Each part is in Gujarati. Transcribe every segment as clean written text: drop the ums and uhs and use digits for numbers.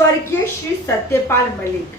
સ્વર્ગીય શ્રી સત્યપાલ મલિક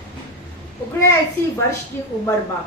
79 વર્ષની ઉંમરમાં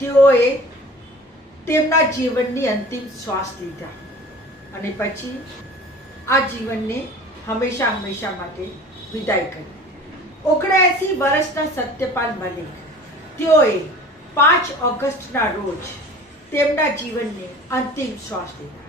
તેઓએ તેમના જીવનની અંતિમ શ્વાસ લીધા અને પછી આ જીવનને હંમેશા હંમેશા માટે વિદાય કરી. 79 વર્ષના સત્યપાલ મલિક તેઓએ 5 ઓગસ્ટના રોજ તેમના જીવનને અંતિમ શ્વાસ લીધા.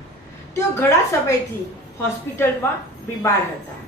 તેઓ ઘણા સમયથી હોસ્પિટલમાં બીમાર હતા.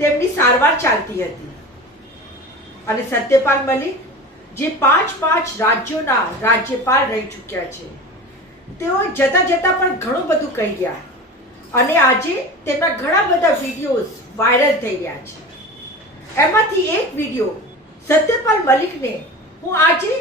તેમની સારવાર ચાલતી હતી અને સત્યપાલ મલિક જે 5 રાજ્યોના રાજ્યપાલ રહી ચૂક્યા છે, તેઓ જતા જતા પણ ઘણું બધું કહી ગયા અને આજે તેમના ઘણા બધા વિડીયોઝ વાયરલ થઈ રહ્યા છે. એમાંથી એક વિડીયો સત્યપાલ મલિકને હું આજે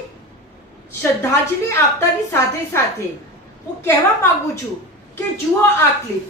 શ્રદ્ધાંજલિ આપતાની સાથે સાથે હું કહેવા માંગુ છું કે જુઓ આ ક્લિપ.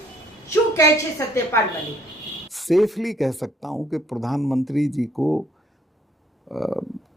શું કહે છે સત્યપાલ મલિક? सेफली कह सकता हूँ कि प्रधानमंत्री जी को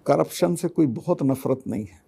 करप्शन से कोई बहुत नफरत नहीं है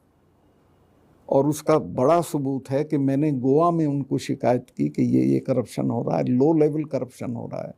और उसका बड़ा सबूत है कि मैंने गोवा में उनको शिकायत की कि ये करप्शन हो रहा है, लो लेवल करप्शन हो रहा है.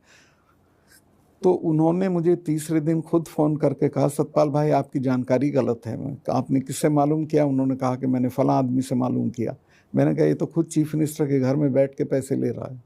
तो उन्होंने मुझे तीसरे दिन खुद फ़ोन करके कहा, सतपाल भाई आपकी जानकारी गलत है. मैं आपने किससे मालूम किया? उन्होंने कहा कि मैंने फला आदमी से मालूम किया. मैंने कहा ये तो खुद चीफ मिनिस्टर के घर में बैठ के पैसे ले रहा है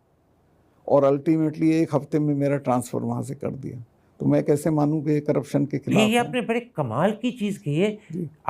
और अल्टीमेटली 1 हफ्ते में मेरा ट्रांसफ़र वहाँ से कर दिया. तो मैं कैसे मानूं कि ये करप्शन के खिलाफ ये आपने बड़े कमाल की चीज़ की है.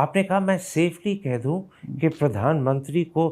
आपने कहा मैं सेफली कह दूं कि प्रधानमंत्री को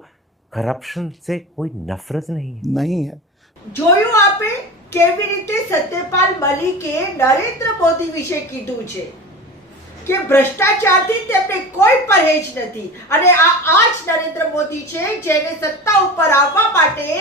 करप्शन से कोई नफरत नहीं है. જોયું આપે કેવી રીતે સત્યપાલ મલિકે નરેન્દ્ર મોદી વિશે કીધું છે કે ભ્રષ્ટાચારથી તેમને કોઈ પरहेज નથી અને આ જ નરેન્દ્ર મોદી છે જેને સત્તા ઉપર આવવા માટે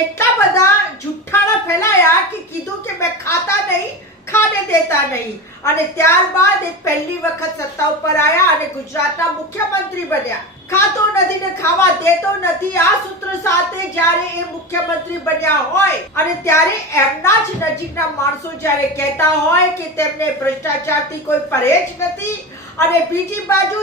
એટલા બધા જુઠ્ઠાણા ફેલાયા કે કીધું કે મેં ખાતા નહીં, ખાને દેતા નહીં અને ત્યારબાદ એ પહેલી વખત સત્તા ઉપર આવ્યા અને ગુજરાતના મુખ્યમંત્રી બન્યા. ખાતો નથી ને ખાવા દેતો નથી, આ સૂત્ર સાથે જ્યારે એ મુખ્યમંત્રી બન્યા હોય અને ત્યારે એમના જ નજીકના માણસો જ્યારે કહેતા હોય કે તેમને ભ્રષ્ટાચારથી કોઈ પरहेજ નથી અને બીજી બાજુ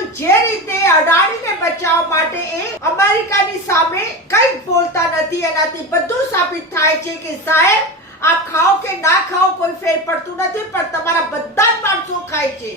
જે રીતે અડાણીને બચાવવા માટે એ અમેરિકાની સામે કંઈ બોલતા નથી, એનાથી બધું સાબિત થાય છે કે સાહેબ આપ ખાઓ કે ના ખાઓ કોઈ ફેર પડતું નથી, પણ તમારા બધા જ માણસો ખાય છે.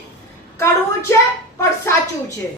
કડવું છે પણ સાચું છે.